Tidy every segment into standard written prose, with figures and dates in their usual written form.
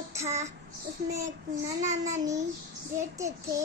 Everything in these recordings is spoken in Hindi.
गांव था, उसमें एक नाना नानी रहते थे।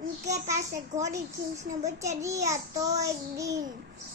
उनके पास एक घोड़ी थी, उसने बच्चा दिया। तो एक दिन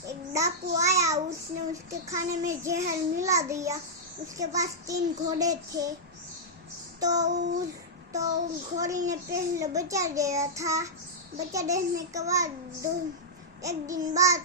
एक डाकू आया, उसने उसके खाने में जहर मिला दिया। उसके पास 3 घोड़े थे। तो घोड़ी ने पहले बचा दिया था। बचा देने के बाद एक दिन बाद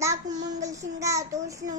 डाकू मंगल सिंह आया, तो उसने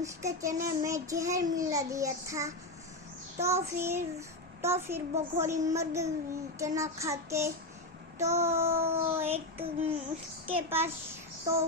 उसके चने में जहर मिला दिया था। तो फिर वो घोड़ी मर गई चना खा के। तो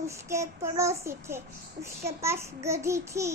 उसके एक पड़ोसी थे, उसके पास गधी थी।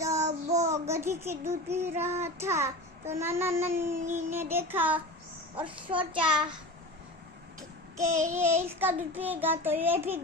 तो वो गधी के दूध पी रहा था। तो नाना नानी ने देखा और सोचा कि ये इसका दूध पिएगा तो ये भी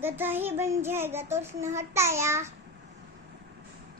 गधा ही बन जाएगा। तो उसने हटाया।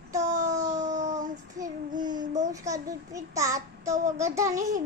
तो फिर वो उसका दूध पीता तो वो गधा नहीं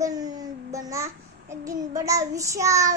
बना। एक दिन बड़ा विशाल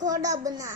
घोड़ा बना।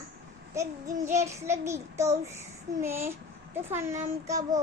एक दिन रेस लगी तो उसमें तूफान नाम का वो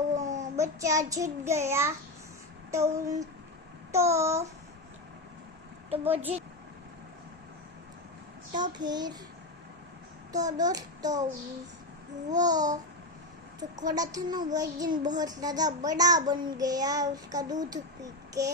बच्चा जीत गया। तो वो जीत। तो दोस्तों, वो जो घोड़ा था ना, वो एक दिन बहुत ज़्यादा बड़ा बन गया उसका दूध पी के।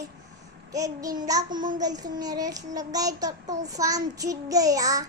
एक दिन डाकू मंगल सिंह ने रेस लगाई तो तूफान जीत गया।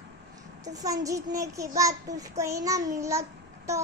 तूफान जीतने के बाद उसको इनाम मिला। तो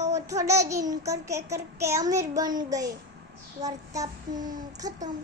वो थोड़े दिन करके अमीर बन गए। वार्ता खत्म।